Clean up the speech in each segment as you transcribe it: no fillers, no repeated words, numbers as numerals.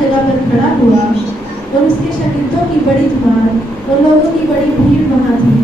जगह पर खड़ा हुआ और उसके शागिर्दों की बड़ी जमात और लोगों की बड़ी भीड़ वहाँ थी,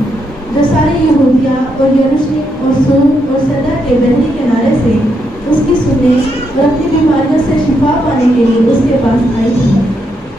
जो सारे यहूदिया और यरूशलेम और सूर और सैदा के बहरी किनारे से उसकी सुनने और अपनी बीमारियों से शिफा पाने के लिए उसके पास आई थी।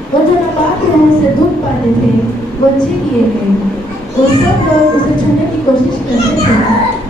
और जो नापाक रूहों से दुख पाते थे वो अच्छे किए गए, और सब लोग उसे छूने की कोशिश करते थे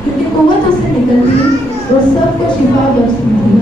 क्योंकि कुव्वत उससे निकलती और सबको शिफा बख्शती थी।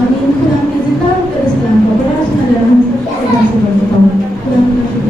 आमीन। खुदा की जिंदा होकर इस्लाम का बड़ा अच्छा नज़ारा हम सबके पास से बढ़ता हूँ। खुदा का शुक्र।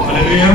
हालेलुया।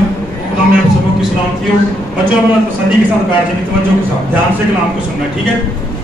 खुदा में आप सबों की सलामती हो। बच्चों अपना तसल्ली के साथ बैठ जाइए, तवज्जो के साथ ध्यान से कलाम को सुनना, ठीक है।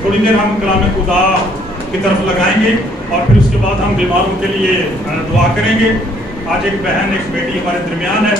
थोड़ी देर हम कलाम खुदा की तरफ लगाएंगे और फिर उसके बाद हम बीमारों के लिए दुआ करेंगे। आज एक बहन, एक बेटी हमारे दरमियान है,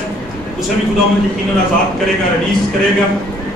उसे भी खुदा यकीनन आज़ाद करेगा, रिलीज करेगा।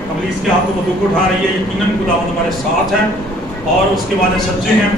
अबलीस के हाथों को दुख उठा रही है, यकीनन खुदा हमारे साथ है और उसके वादे सच्चे हैं।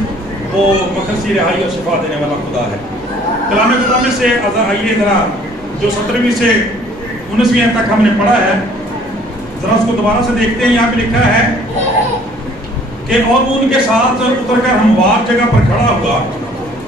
वो मखसी रिहाई और शिफा देने वाला खुदा है। कलाम खुदा में से आइए ज़रा जो 17वीं से 19वीं तक हमने पढ़ा है, ज़रा उसको दोबारा से देखते हैं। यहाँ पे लिखा है कि और वो उनके साथ उतरकर हमवार जगह पर खड़ा हुआ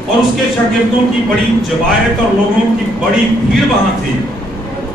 और उसके शागिर्दों की बड़ी जमायत और लोगों की बड़ी भीड़ वहाँ थी,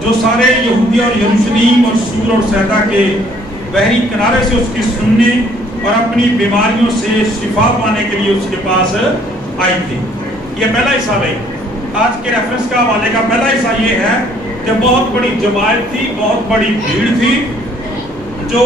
जो सारे यहूदिया और यरूशलेम और सूर और सैदा के बहरी किनारे से उसकी सुनने और अपनी बीमारियों से शिफा पाने के लिए उसके पास आई थी। ये पहला हिस्सा भाई, आज के रेफरेंस का हवाले का पहला हिस्सा ये है कि बहुत बड़ी जमायत थी, बहुत बड़ी भीड़ थी, जो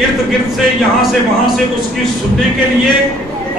इर्द गिर्द से यहाँ से वहाँ से उसकी सुनने के लिए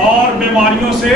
और बीमारियों से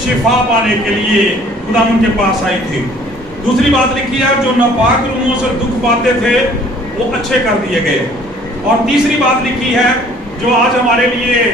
शिफा पाने के लिए खुदा उनके पास आई थी। दूसरी बात लिखी है, जो नापाक रूहों से दुख पाते थे वो अच्छे कर दिए गए। और तीसरी बात लिखी है, जो आज हमारे लिए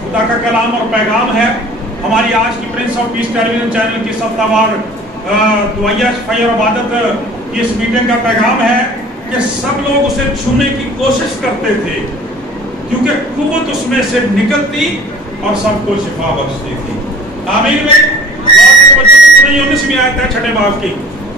खुदा का कलाम और पैगाम है, हमारी आज की Prince of peace television channel की सफ्तावार दुआया शफाई और इबादत की इस मीटिंग का पैगाम है कि सब लोग उसे छूने की कोशिश करते थे क्योंकि कुव्वत उसमें से निकलती और सबको शिफा बख्शती थी। आमीन में 19वीं आयत है 6ठे बाब की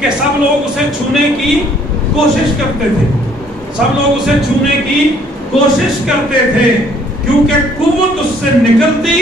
कि सब लोग उसे छूने की कोशिश करते थे, सब लोग उसे छूने की कोशिश करते थे क्योंकि कुव्वत उससे निकलती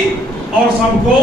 और सबको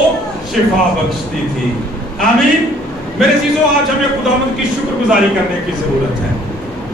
शिफा बख्शती थी। आमीन। मेरे चीजों, आज हमें खुदावंद की शुक्रगुजारी करने की जरूरत है।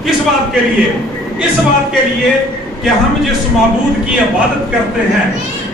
किस बात के लिए? इस बात के लिए कि हम जिस माबूद की इबादत करते हैं,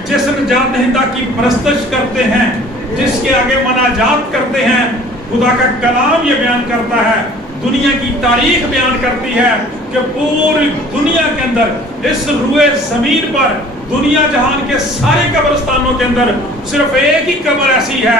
जिस निजात दहिंदा की परस्तश करते हैं, जिसके आगे मनाजात करते हैं, खुदा का कलाम ये बयान करता है, दुनिया की तारीख बयान करती है कि पूरी दुनिया के अंदर, इस रुए जमीन पर, दुनिया जहान के सारे कब्रिस्तानों के अंदर सिर्फ एक ही कब्र ऐसी है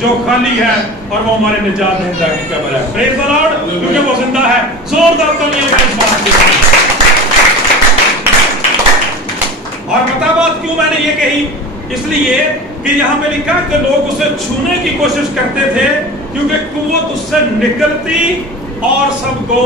जो खाली है और वो हमारे निजात दहिंदा की कब्र है। प्रेज़ द लॉर्ड, क्योंकि वो जिंदा है। जोरदार तालियां इस बात की। और पता बात क्यों मैंने ये कही? इसलिए कि यहाँ पे लिखा कि लोग उसे छूने की कोशिश करते थे क्योंकि कुव्वत उससे निकलती और सबको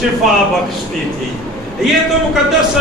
शिफा बख्शती थी। ये तो मुकद्दस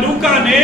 लूका ने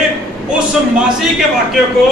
उस मासी के वाक्य को,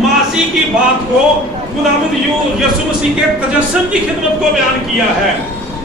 मासी की बात को, खुदावंद यीशु मसीह के तजस्सुम की खिदमत को बयान किया है।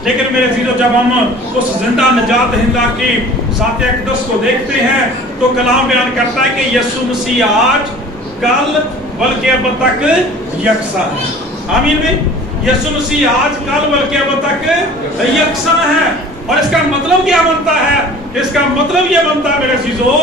लेकिन मेरे जीरो, जब हम उस जिंदा निजात दहिंदा की साथ अक़दस को देखते हैं तो कलाम बयान करता है कि यीशु मसीह आज, कल, बल्कि अब तक यकसा है। आमीन में यीशु मसीह आज, कल, बल्कि अब तक यकसा है। और इसका मतलब क्या बनता है? इसका मतलब यह बनता है मेरे चीजों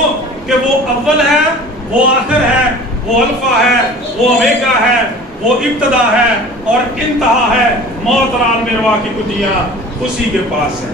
कि वो अव्वल है, वो आखिर है, वो अल्फा है, वो ओमेगा है, वो इब्तदा है और इंतहा है। मौत और आलम अरवाह की कुतियां उसी के पास है।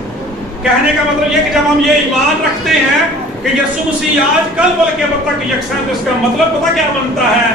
कहने का मतलब यह कि जब हम ये ईमान रखते हैं कि यीशु मसीह आज, कल, बल्कि अब तक यकसा है, तो इसका मतलब पता क्या बनता है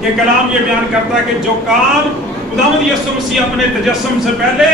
कि कलाम ये बयान करता है कि जो काम खुदावंद यीशु मसीह अपने तजस्सुम से पहले,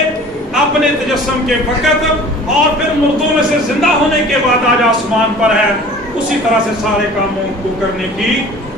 अपने तजस्सुम के वक़्त और फिर मुर्दों में से जिंदा होने के बाद आज आसमान पर है, उसी तरह से सारे कामों को करने की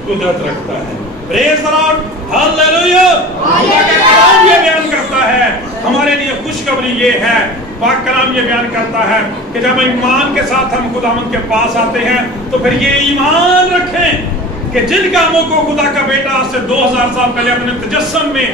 कुदरत रखता है। Praise the Lord, hallelujah. खुदा का कलाम ये बयान करता है, हमारे लिए खुशखबरी ये है, पाक कलाम ये बयान करता है कि जब ईमान के साथ हम खुदावंद के पास आते हैं तो फिर ये ईमान रखें कि जिन कामों को खुदा का बेटा आज से 2000 साल पहले अपने तजस्सुम में,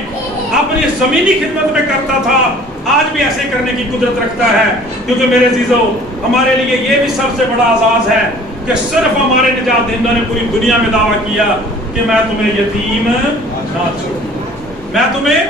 अपनी जमीनी खिदमत में करता था, आज भी ऐसे करने की कुदरत रखता है। क्योंकि मेरे जीजो, हमारे लिए ये भी सबसे बड़ा आजाज है कि सिर्फ हमारे निजात दहिंदा ने पूरी दुनिया में दावा किया कि मैं तुम्हें यतीम ना छोड़ूंगा, मैं तुम्हें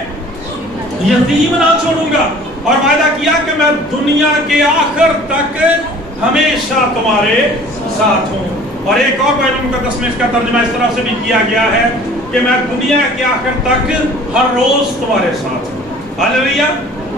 यतीम ना छोड़ूंगा। और वायदा किया कि मैं दुनिया के आखिर तक हमेशा तुम्हारे साथ हूँ। और एक और बाइबल मुकद्दस में इसका तर्जुमा इस तरह से भी किया गया है कि मैं दुनिया के आखिर तक हर रोज तुम्हारे साथ हूँ। हालेलुया,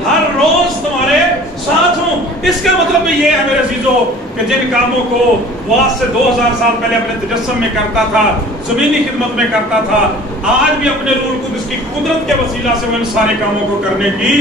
हर रोज तुम्हारे साथ हूँ। इसका मतलब भी ये है मेरे अजीजों कि जिन कामों को वो आज से 2000 साल पहले अपने तजस्सुम में करता था, ज़मीनी खिदमत में करता था, आज भी अपने रूह कुद्दुस की कुदरत के वसीला से वो इन सारे कामों को करने की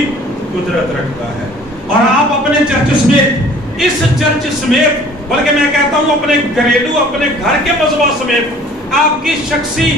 कुदरत रखता है। और आप अपने चर्च समेत, इस चर्च समेत, बल्कि मैं कहता हूँ अपने घरेलू, अपने घर के मज़बा समेत, आपकी शख्सी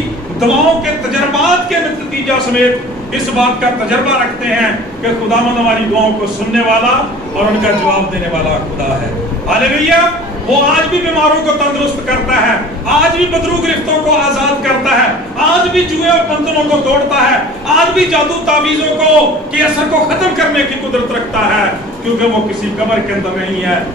दुआओं के तजर्बात के नतीजा समेत इस बात का तजर्बा रखते हैं कि खुदावंद हमारी दुआओं को सुनने वाला और उनका जवाब देने वाला खुदा है। हालेलुया, वो आज भी बीमारों को तंदुरुस्त करता है, आज भी बदरू गिरफ्तों को आजाद करता है, आज भी जुए और बंधनों को तोड़ता है, आज भी जादू तावीज़ों को के असर को खत्म करने की कुदरत रखता है, क्योंकि वो किसी कब्र के अंदर नहीं है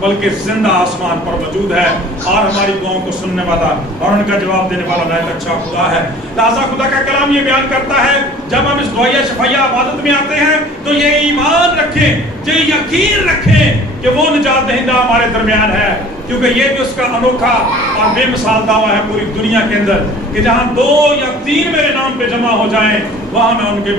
बल्कि जिंदा आसमान पर मौजूद है और हमारी दुआओं को सुनने वाला और उनका जवाब देने वाला बहुत अच्छा खुदा है। लिहाजा खुदा का कलाम ये बयान करता है, जब हम इस दुआया शफाया इबादत में आते हैं तो ये ईमान रखें, ये यकीन रखें कि वो निजात दहिंदा हमारे दरमियान है, क्योंकि ये भी उसका अनोखा और बेमिसाल दावा है पूरी दुनिया के अंदर कि जहां 2 या 3 मेरे नाम पे जमा हो जाएं वहां मैं उनके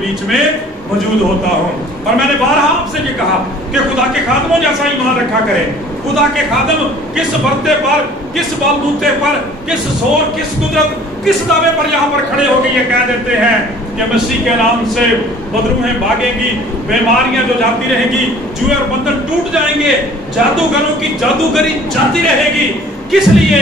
बीच में मौजूद होता हूं। और मैंने बारहा आपसे ये कहा कि खुदा के खादमों जैसा ईमान रखा करें। खुदा के खादम किस बरते पर, किस बलबूते पर, किस जोर, किस कुदरत, किस दावे पर यहाँ पर खड़े होकर ये कह देते हैं कि मसीह के नाम से बदरूहें भागेंगी, बीमारियां जो जाती रहेंगी, जुए और बंधन टूट जाएंगे, जादूगरों की जादूगरी जाती रहेगी। किस लिए?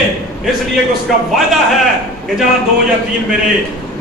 इसलिए कि उसका वादा है कि जहां 2 या 3 मेरे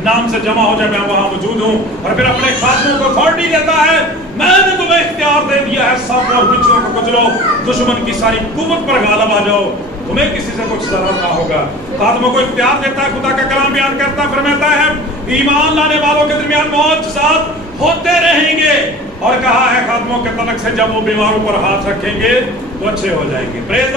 नाम से जमा हो जाए मैं वहां मौजूद हूं। और फिर अपने खादमों को अथॉरिटी देता है, मैंने तुम्हें इख्तियार दे दिया है, सांपों और बिच्छुओं को कुचलो, दुश्मन की सारी कुव्वत पर गालिब आ जाओ, तुम्हें किसी से कुछ जरूर ना होगा। खादमों को इख्तियार देता है, खुदा का कलाम बयान करता फरमाता है ईमान लाने वालों के दरमियान मौजज़ात होते रहेंगे। और कहा है खादमों के तलक से जब वो बीमारों पर हाथ रखेंगे तो अच्छे हो जाएंगे। Praise the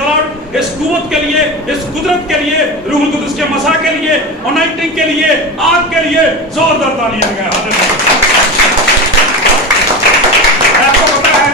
Lord. इस कुव्वत के लिए, इस कुदरत के लिए, रूहुल कुद्दुस के मसा के लिए, अनॉइंटिंग के लिए, आग के लिए जोरदार तालियां लगाएं। आपको पता है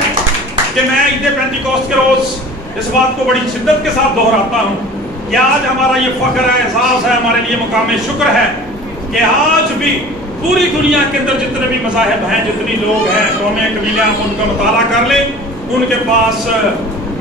कि मैं ईद पेंटिकोस्ट के रोज इस बात को बड़ी शिद्दत के साथ दोहराता हूं कि आज हमारा ये फख्र है, एहसास है, हमारे लिए मुकाम शुक्र है कि आज भी पूरी दुनिया के अंदर जितने भी मज़ाहिब हैं, जितनी लोग हैं, कौमें, कबीले, आप उनका मुताला कर लें, उनके पास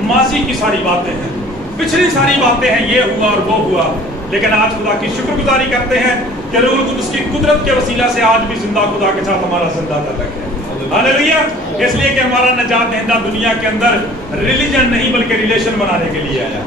माजी की सारी बातें हैं, पिछली सारी बातें हैं, ये हुआ और वो हुआ। लेकिन आज खुदा की शुक्रगुजारी करते हैं कि रूहुल कुद्दुस की कुदरत के वसीला से आज भी जिंदा खुदा के साथ हमारा जिंदा तल्लुक है। हालेलुया। इसलिए कि हमारा निजात दहिंदा दुनिया के अंदर रिलीजन नहीं बल्कि रिलेशन बनाने के लिए आया।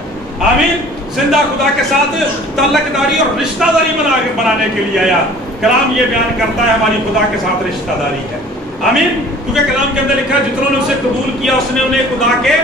आमीन। जिंदा खुदा के साथ तल्लुकदारी और रिश्तेदारी बनाने के लिए आया। कलाम ये बयान करता है हमारी खुदा के साथ रिश्तेदारी है। आमीन। क्योंकि कलाम के अंदर लिखा है जितनों ने उसे कबूल किया उसने उन्हें खुदा के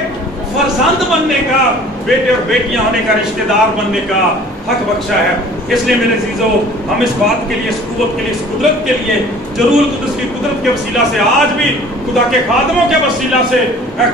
फर्जंद बनने का, बेटे और बेटियां होने का, रिश्तेदार बनने का हक बख्शा है। इसलिए मेरे अजीजों, हम इस बात के लिए, इस कुव्वत के लिए, इस कुदरत के लिए, रूहुल कुद्दुस की कुदरत के वसीला से आज भी खुदा के खादमों के वसीला से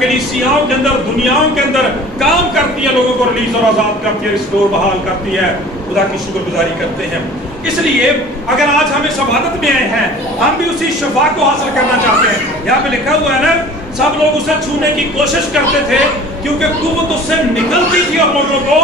कलीसियाओं के अंदर, दुनियाओं के अंदर काम करती है, लोगों को रिलीज और आजाद करती है, रिस्टोर बहाल करती है। खुदा की शुक्रगुजारी करते हैं। इसलिए अगर आज हम इस इबादत में आए हैं, हम भी उसी शफा को हासिल करना चाहते हैं। यहाँ पे लिखा हुआ है ना, सब लोग उसे छूने की कोशिश करते थे क्योंकि कुव्वत उससे निकलती थी और लोगों को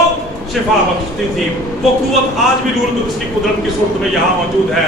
शिफा बख्शती थी। वो कुव्वत आज भी रूहुल कुद्दुस की कुदरत की सूरत में यहाँ मौजूद है।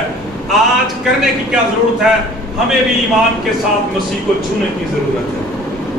आज करने की क्या जरूरत है? हमें भी ईमान के साथ मसीह को छूने की जरूरत है।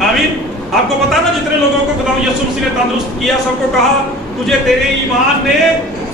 आमीन। आपको पता ना, जितने लोगों को खुदा यीशु मसीह ने तंदुरुस्त किया, सबको कहा तुझे तेरे ईमान ने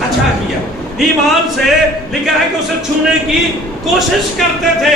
अच्छा किया। ईमान से लिखा है कि उसे छूने की कोशिश करते थे।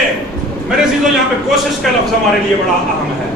मेरे अजीजों, यहाँ पे कोशिश का लफ्ज हमारे लिए बड़ा अहम है।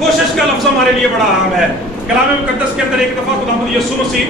कोशिश का लफ्ज हमारे लिए बड़ा अहम है। कलाम मुकद्दस के अंदर एक दफा खुदावंद यीशु मसीह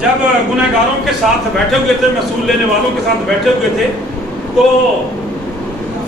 जब गुनहगारों के साथ बैठे हुए थे, महसूल लेने वालों के साथ बैठे हुए थे, तो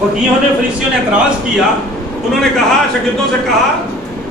फकीहों ने, फरीसियों ने एतराज किया। उन्होंने कहा, शागिर्दों से कहा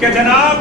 कि जनाब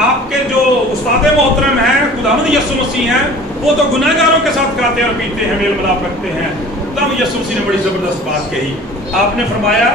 आपके जो उस्ताद मोहतरम हैं, खुदावंद यीशु मसीह हैं, वो तो गुनहगारों के साथ खाते और पीते हैं, मेल मिलाप रखते हैं। तब यीशु मसीह ने बड़ी जबरदस्त बात कही। आपने फरमाया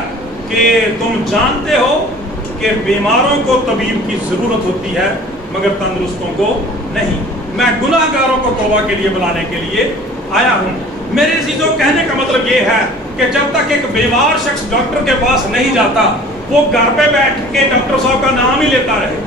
कि तुम जानते हो कि बीमारों को तबीब की जरूरत होती है मगर तंदुरुस्तों को नहीं। میں गुनाहगारों को तौबा के लिए बुलाने के लिए आया हूँ। मेरे अजीजों, कहने का मतलब ये है कि जब तक एक बीमार शख्स डॉक्टर के पास नहीं जाता, वो घर पे बैठ के डॉक्टर साहब का नाम ही लेता रहे।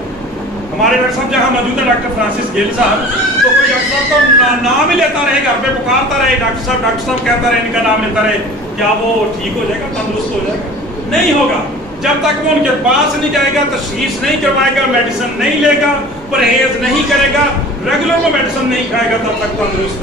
हमारे डॉक्टर साहब जहाँ मौजूद है, डॉक्टर फ्रांसिस गेल साहब, तो कोई डॉक्टर साहब का नाम ही लेता रहे, घर पे पुकारता रहे, डॉक्टर साहब कहता रहे, इनका नाम लेता रहे, क्या वो ठीक हो जाएगा, तंदुरुस्त हो जाएगा? नहीं होगा। जब तक वो उनके पास नहीं जाएगा, तशखीस नहीं करवाएगा, मेडिसिन नहीं लेगा, परहेज नहीं करेगा, रेगुलर वो मेडिसिन नहीं खाएगा, तब तक तंदुरुस्त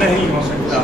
नहीं हो सकता।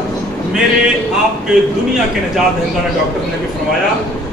मेरे आपके दुनिया के निजात दहिंदा ने डॉक्टर ने भी फरमाया,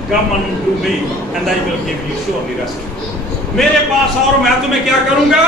come unto me and I will give you surely rest. मेरे पास और मैं तुम्हें क्या करूंगा?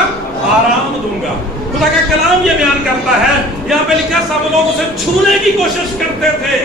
आराम दूंगा। खुदा का कलाम ये बयान करता है, यहाँ पे लिखा सब लोग उसे छूने की कोशिश करते थे।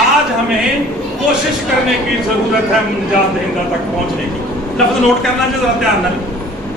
आज हमें कोशिश करने की जरूरत है निजात दहिंदा तक पहुंचने की। लफ्ज नोट करना चाहिए, जरा ध्यान दें।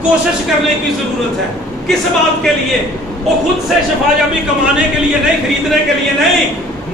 कोशिश करने की जरूरत है। किस बात के लिए? वो खुद से शफायाबी कमाने के लिए नहीं, खरीदने के लिए नहीं,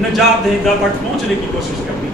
निजात दहिंदा तक पहुंचने की कोशिश करनी।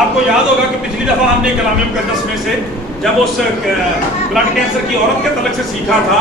आपको याद होगा कि पिछली दफा हमने कलाम मुकद्दस में से जब उस ब्लड कैंसर की औरत के तलक से सीखा था,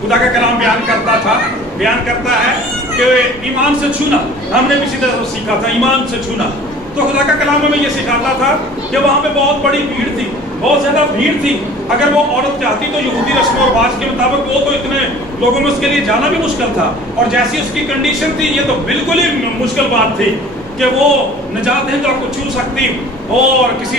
खुदा का कलाम बयान करता है कि ईमान से छूना, हमने पिछली दफा सीखा था ईमान से छूना। तो खुदा का कलाम हमें ये सिखाता था कि वहाँ पे बहुत बड़ी भीड़ थी, बहुत ज़्यादा भीड़ थी। अगर वो औरत चाहती तो यहूदी रस्म और रिवाज के मुताबिक वो तो इतने लोगों में उसके लिए जाना भी मुश्किल था, और जैसी उसकी कंडीशन थी ये तो बिल्कुल ही मुश्किल बात थी कि वो निजात दहिंदा को छू सकती और किसी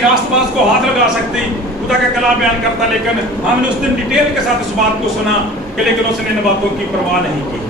रास्तबाज को हाथ लगा सकती। खुदा का कलाम बयान करता, लेकिन हमने उस दिन डिटेल के साथ इस बात को सुना कि लेकिन उसने इन बातों की परवाह नहीं की,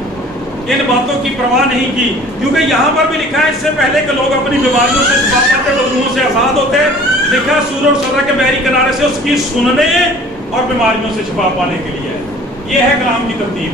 इन बातों की परवाह नहीं की, क्योंकि यहाँ पर भी लिखा है इससे पहले कि लोग अपनी बीमारियों से शिफा पाते, बदबुओं से आजाद होते। लिखा सूर और सदा के बहरी किनारे से उसकी सुनने और बीमारियों से शिफा पाने के लिए। ये है कलाम की तरतीब,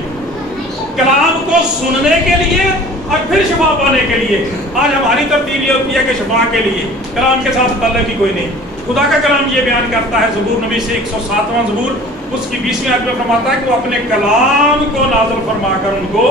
कलाम को सुनने के लिए और फिर शिफा पाने के लिए। आज हमारी तरतीब ये होती है कि शिफा के लिए, कलाम के साथ ताल्लुक ही कोई नहीं। खुदा का कलाम ये बयान करता है ज़बूर नबी से 107वां ज़बूर उसकी 20वीं आयत में फरमाता है कि वो अपने कलाम को नाज़िल फरमाकर उनको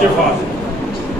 शिफा दे।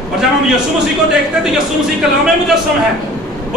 और जब हम यीशु मसीह को देखते हैं तो यीशु मसीह कलाम मुजस्सम है,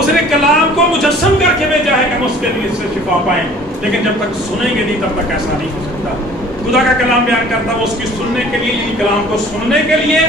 उसने कलाम को मुजस्सम करके भेजा है कि हम उसके लिए इससे शिफा पाएं। लेकिन जब तक सुनेंगे नहीं तब तक ऐसा नहीं हो सकता। खुदा का कलाम बयान करता है वो उसकी सुनने के लिए, यानी कलाम को सुनने के लिए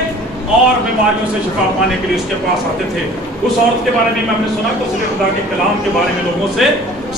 और बीमारियों से शिफा पाने के लिए उसके पास आते थे। उस औरत के बारे में हमने सुना तो उसने खुदा के कलाम के बारे में लोगों से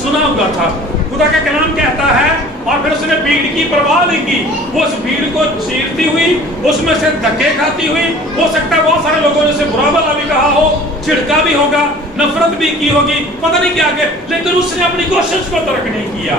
सुना हुआ था। खुदा का कलाम कहता है और फिर उसने भीड़ की परवाह नहीं की, वो उस भीड़ को चीरती हुई, उसमें से धक्के खाती हुई, हो सकता है बहुत सारे लोगों ने उसे बुरा भला भी कहा हो, छिड़का भी होगा, नफरत भी की होगी, पता नहीं क्या के, लेकिन उसने अपनी कोशिश को तर्क नहीं किया।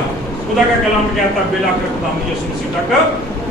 खुदा का कलाम कहता है बिलाकर खुदा यीशु मसीह तक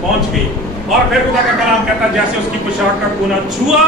पहुंच गई। और फिर खुदा का कलाम कहता है जैसे उसकी पोशाक का कोना छुआ,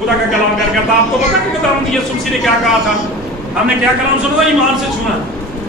खुदा का कलाम कहता आपको पता कि खुदा यीशु मसीह ने क्या कहा था? हमने क्या कलाम सुना था? ईमान से छुआ।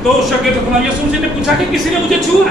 तो उस शख्स खुदा यीशु मसीह ने पूछा कि किसी ने मुझे छुआ?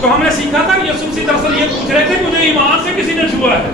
तो हमने सीखा था कि यीशु मसीह दरअसल ये पूछ रहे थे कि मुझे ईमान से किसी ने छुआ है,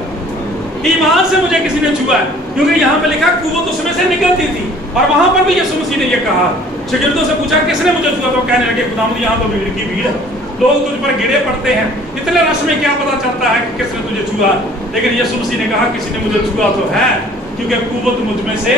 ईमान से मुझे किसी ने छुआ है, क्योंकि यहाँ पे लिखा कुव्वत उसमें से निकलती थी। और वहां पर भी यीशु मसीह ने ये कहा, शागिर्दों से पूछा किसने मुझे छुआ? तो कहने लगे खुदावंद यहाँ तो भीड़ की भीड़ है, लोग तुझ पर गिरे पड़ते हैं, इतने रश में क्या पता चलता है कि किसने तुझे छुआ? लेकिन यीशु मसीह ने कहा किसी ने मुझे छुआ तो है, क्योंकि कुव्वत मुझ में से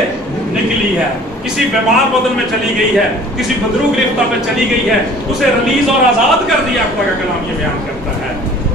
निकली है, किसी बीमार बदन में चली गई है, किसी बदरू गिरफ्ता में चली गई है, उसे रिलीज और आजाद कर दिया। खुदा का कलाम ये बयान करता है।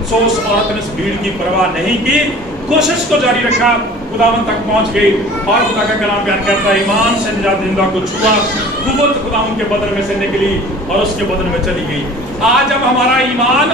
सो उस औरत ने इस भीड़ की परवाह नहीं की, कोशिश को जारी रखा, खुदावंद तक पहुंच गई। और खुदा का कलाम बयान करता है ईमान से निजात दहिंदा को छुआ, कुव्वत खुदावंद के बदन में से निकली और उसके बदन में चली गई। आज जब हमारा ईमान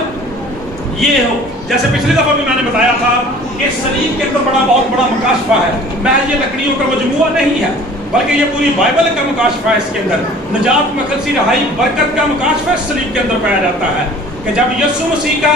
ये हो, जैसे पिछली दफा भी मैंने बताया था कि सलीब के अंदर बहुत बड़ा मुकाशफा है, महज ये लकड़ियों का मजमुआ नहीं है, बल्कि ये पूरी बाइबल का मुकाशफा है। इसके अंदर निजात, मखलसी, रहाई, बरकत का मुकाशफा सलीब के अंदर पाया जाता है कि जब यीशु मसीह का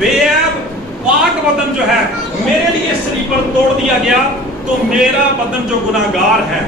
बेऐब पाक बदन जो है मेरे लिए सलीब पर तोड़ दिया गया, तो मेरा बदन जो गुनाहगार है,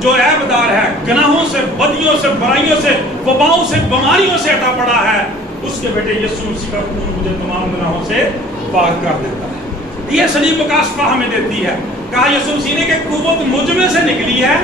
जो ऐबदार है, गुनाहों से, बदियों से, बुराइयों से, वबाओं से, बीमारियों से हटा पड़ा है, उसके बेटे यीशु मसीह का खून मुझे तमाम गुनाहों से पाक कर देता है। ये सलीब मुकाशफा हमें देती है। कहा यीशु मसीह ने कि कुव्वत मुझ में से निकली है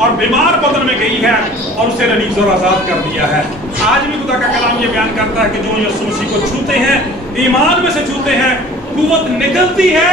और बीमार बदन में गई है और उसे रिलीज और आजाद कर दिया है। आज भी खुदा का कलाम ये बयान करता है कि जो यीशु मसीह को छूते हैं, ईमान में से छूते हैं, कुव्वत निकलती है,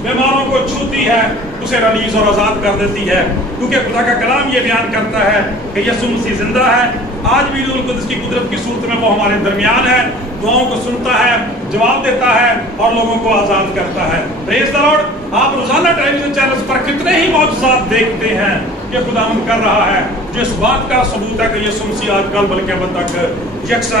बीमारों को छूती है, उसे रिलीज और आजाद कर देती है। क्योंकि खुदा का कलाम ये बयान करता है कि यीशु मसीह जिंदा है, आज भी रूहुल कुद्दस की कुदरत की सूरत में वो हमारे दरमियान है, दुआओं को सुनता है, जवाब देता है और लोगों को आज़ाद करता है। Praise the Lord. आप रोजाना टेलीविजन चैनल्स पर कितने ही मौजूदात देखते हैं कि खुदावंद कर रहा है, जो इस बात का सबूत है कि यीशु मसीह आज कल बल्कि अब तक यकसा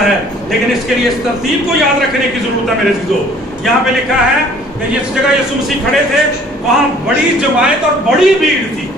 है। लेकिन इसके लिए इस तरतीब को याद रखने की जरूरत है मेरे अज़ीज़ों। यहाँ पे लिखा है कि जिस जगह यीशु मसीह खड़े थे वहां बड़ी जमायत और बड़ी भीड़ थी,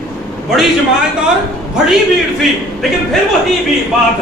बड़ी जमायत और बड़ी भीड़ थी। लेकिन फिर वही भी बात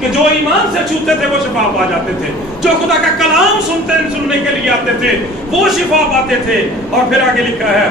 कि जो ईमान से छूते थे वो शिफा पा जाते थे, जो खुदा का कलाम सुनने के लिए आते थे वो शिफा पाते थे। और फिर आगे लिखा है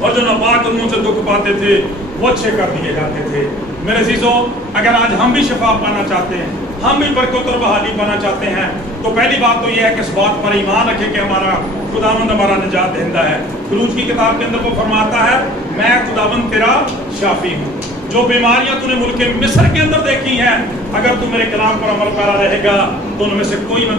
और जो नापाक और मुंह से दुख पाते थे वो अच्छे कर दिए जाते थे। मेरे अज़ीज़ों, अगर आज हम भी शिफा पाना चाहते हैं, हम भी बरकत और बहाली पाना चाहते हैं, तो पहली बात तो यह है कि इस बात पर ईमान रखें कि हमारा खुदावंद हमारा निजात दहिंदा है। ख़ुरूज की किताब के अंदर वो फरमाता है, मैं खुदावंद तेरा शाफी हूँ। जो बीमारियां तूने मुल्क मिस्र के अंदर देखी हैं, अगर तू मेरे कलाम पर अमल करा रहेगा तो उनमें से कोई मैं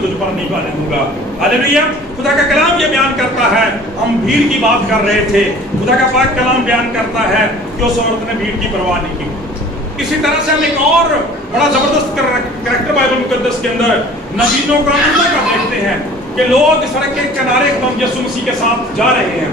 तुझ पर नहीं पाने दूंगा। हालेलुया। खुदा का कलाम ये बयान करता है, हम भीड़ की बात कर रहे थे, खुदा का पाक कलाम बयान करता है कि उस औरत ने भीड़ की परवाह नहीं की। इसी तरह से हम एक और बड़ा जबरदस्त करैक्टर बाइबल मुकद्दस के अंदर नबीयों का देखते हैं कि लोग सड़क के किनारे यीशु मसीह के साथ जा रहे हैं,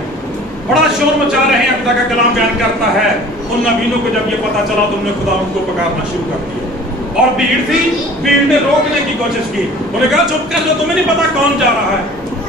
बड़ा शोर मचा रहे हैं। खुदा का कलाम बयान करता है उन नबीयों को जब ये पता चला तो उन्होंने खुदा उनको पुकारना शुरू कर दिया। और भीड़ थी, भीड़ ने रोकने की कोशिश की, उन्होंने कहा चुप कर जाओ, तुम्हें नहीं पता कौन जा रहा है,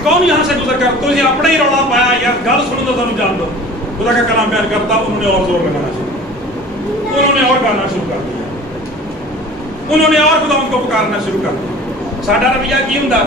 कौन यहाँ से गुजर कर, तुझे अपने ही रौला पाया यार, गल सुनो तो तुम जान दो। खुदा का कलाम बयान करता उन्होंने और जोर लगाना शुरू, उन्होंने और गाना शुरू कर दिया, उन्होंने और खुदा उनको पुकारना शुरू कर दिया। साडा रवैया की हुंदा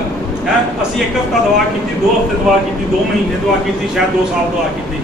है, असी एक हफ्ता दुआ की, 2 हफ्ते दुआ की, 2 महीने दुआ की, शायद 2 साल दुआ की,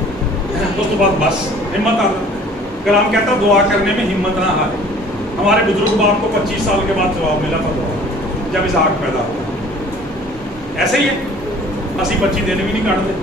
उस तो बाद बस हिम्मत आ। कलाम कहता दुआ करने में हिम्मत ना हारे। हमारे बुजुर्ग बाप को 25 साल के बाद जवाब मिला था दुआ, जब इसहाक पैदा हुआ। ऐसे ही है, असी 25 दिन भी नहीं काटते,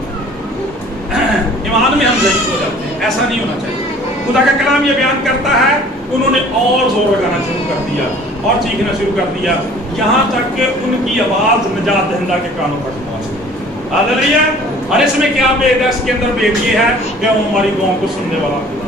ईमान में हम ज़ईफ़ हो जाते हैं। ऐसा नहीं होना चाहिए। खुदा का कलाम ये बयान करता है उन्होंने और जोर लगाना शुरू कर दिया और चीखना शुरू कर दिया, यहाँ तक कि उनकी आवाज निजात दहिंदा के कानों तक पहुंच गई। हालेलुया। और इसमें क्या भेद है? इसके अंदर भेद ये है कि वो हमारी दुआओं को सुनने वाला खुदा।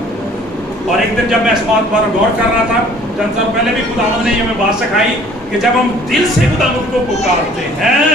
और एक दिन जब मैं इस बात पर गौर कर रहा था, चंद साल पहले भी खुदावंद ने ये हमें बात सिखाई कि जब हम दिल से खुदावंद को पुकारते हैं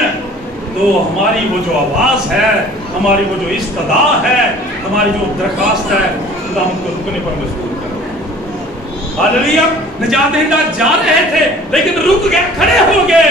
तो हमारी वो जो आवाज है, हमारी वो जो इस्तदा है, हमारी जो दरखास्त है, खुदावंद को रुकने पर मजबूर कर रहे हैं। हालेलुया। निजात दहिंदा जा रहे थे लेकिन रुक गए, खड़े हो गए।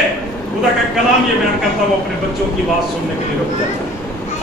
खुदा का कलाम ये बयान करता वो अपने बच्चों की बात सुनने के लिए रुक जाता है,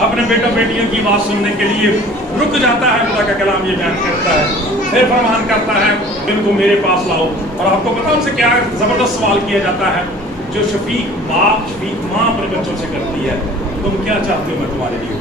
अपने बेटों बेटियों की बात सुनने के लिए रुक जाता है। खुदा का कलाम ये बयान करता है, फिर फरमान करता है इनको मेरे पास लाओ। और आपको पता उनसे क्या जबरदस्त सवाल किया जाता है जो शफीक बाप शफीक माँ अपने बच्चों से करती है, तुम क्या चाहते हो मैं तुम्हारे लिए।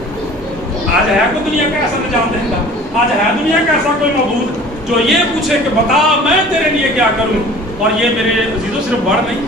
आज है कोई दुनिया का ऐसा निजात दहिंदा, आज है दुनिया का ऐसा कोई मौजूद जो ये पूछे कि बता मैं तेरे लिए क्या करूं। और ये मेरे अजीजों सिर्फ वर्ड नहीं,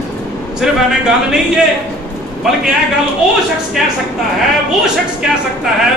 सिर्फ हमें गल नहीं है, बल्कि यह गल वो शख्स कह सकता है, वो शख्स कह सकता है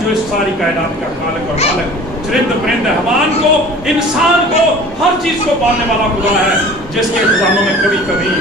जो इस सारी कायनात का खालिक और मालिक, चरिंद परिंद हैवान को, इंसान को, हर चीज को पालने वाला खुदा है, जिसके खजानों में कभी कभी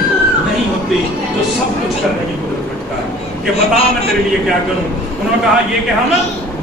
नहीं होती, जो सब कुछ करने की कुदरत रखता है कि बता मैं तेरे लिए क्या करूं। उन्होंने कहा ये कि हम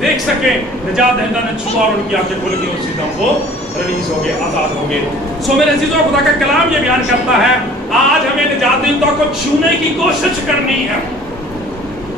देख सके। निजात दहिंदा ने छुआ और उनकी आंखें खुल गई, उसी दम वो रिलीज हो गए, आजाद हो गए। सो मेरे अजीजों, खुदा का कलाम ये बयान करता है आज हमें निजात दहिंदा को छूने की कोशिश करनी है।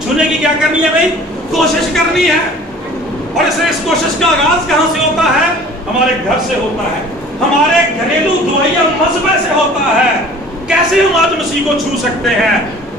छूने की क्या करनी है भाई? कोशिश करनी है। और इस कोशिश का आगाज कहां से होता है? हमारे घर से होता है, हमारे घरेलू दुआया मजहबे से होता है। कैसे हम आज मसीह को छू सकते हैं?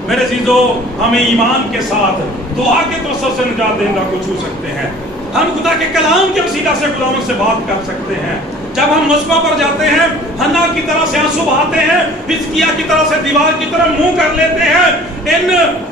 मेरे अजीजों, हमें ईमान के साथ दुआ के तवस्सुल से निजात दहिंदा को छू सकते हैं। हम खुदा के कलाम के वसीला से गुलामों से बात कर सकते हैं। जब हम मस्बा पर जाते हैं, हन्ना की तरह से आंसू बहाते हैं, हिजकिय्याह की तरह से दीवार की तरह मुंह कर लेते हैं, इन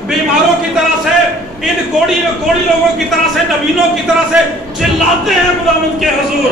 बीमारों की तरह से, इन कोड़ी लोगों की तरह से, नबीनों की तरह से चिल्लाते हैं खुदावंद के हुजूर,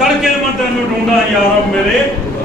तड़के में तेनू ढूंढा या रब मेरे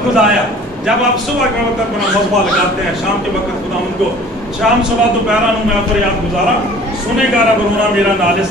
खुदाया। जब आप सुबह के वक्त अपना मस्बा लगाते हैं, शाम के वक्त खुदावंद को शाम सुबह दोपहरा नूं मैं फरियाद गुजारा, सुनेगा रब रोना मेरा नाले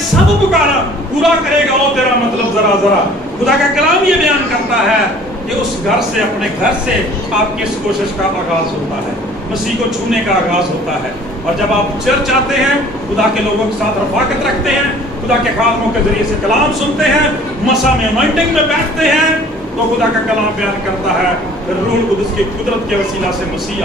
सब पुकारा, पूरा करेगा वो तेरा मतलब जरा जरा। खुदा का कलाम ये बयान करता है कि उस घर से, अपने घर से आपकी इस कोशिश का आगाज होता है, मसीह को छूने का आगाज होता है। और जब आप चर्च आते हैं, खुदा के लोगों के साथ रफाकत रखते हैं, खुदा के खादमों के जरिए से कलाम सुनते हैं, मसा में अनॉइंटिंग में बैठते हैं, तो खुदा का कलाम बयान करता है रूह कुदस की कुदरत के वसीला से मसीह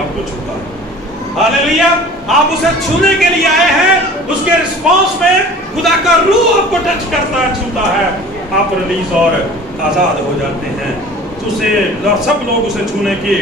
आपको छूता है। हालेलुया, आप उसे छूने के लिए आए हैं, उसके रिस्पांस में खुदा का रूह आपको टच करता है, छूता है, आप रिलीज और आजाद हो जाते हैं। तो उसे सब लोग उसे छूने की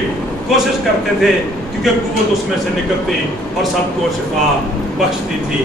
कोशिश करते थे क्योंकि कुव्वत उसमें से निकलती और सबको शिफा बख्शती थी।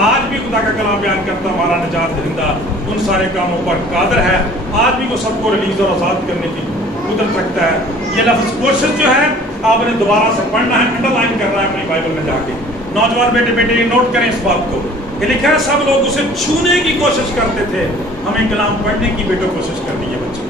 आज भी खुदा का कलाम बयान करता हमारा निजात दहिंदा उन सारे कामों पर कादर है, आज भी वो सबको रिलीज और आजाद करने की कुदरत रखता है। ये लफ्ज कोशिश जो है आपने दोबारा से पढ़ना है, अंडरलाइन करना है अपनी बाइबल में जाके। नौजवान बेटे बेटे नोट करें इस बात को कि लिखा है सब लोग उसे छूने की कोशिश करते थे। हमें कलाम पढ़ने की बेटो कोशिश करनी है बच्चों,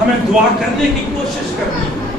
हमें दुआ करने की कोशिश करनी है।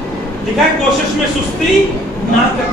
लिखा है कोशिश में सुस्ती ना कर।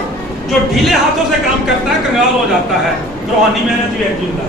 जो ढीले हाथों से काम करता है कंगाल हो जाता है। रूहानी मेहनत भी है जिंदा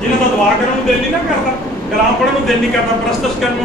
जिन्हें तो दुआ करने दिल नहीं ना करता, कलाम पढ़ने दिल नहीं करता, प्रस्तुत करने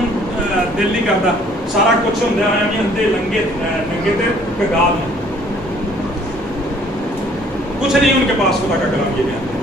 दिल नहीं करता, सारा कुछ होंगे अंधे लंगे नंगे थे कंगाल हैं, कुछ नहीं उनके पास खुदा का कलाम ये बयान है।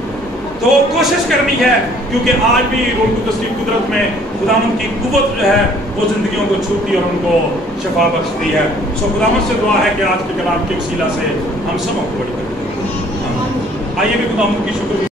तो कोशिश करनी है क्योंकि आज भी रूह कुदस की कुदरत में खुदावंद की कुव्वत जो है वो जिंदगियों को छूती और उनको शफा बख्शती है। सो खुदावंद से दुआ है कि आज के कलाम के वसीला से हम सबको बड़ी करें। आइए भी खुदावंद की शुक्र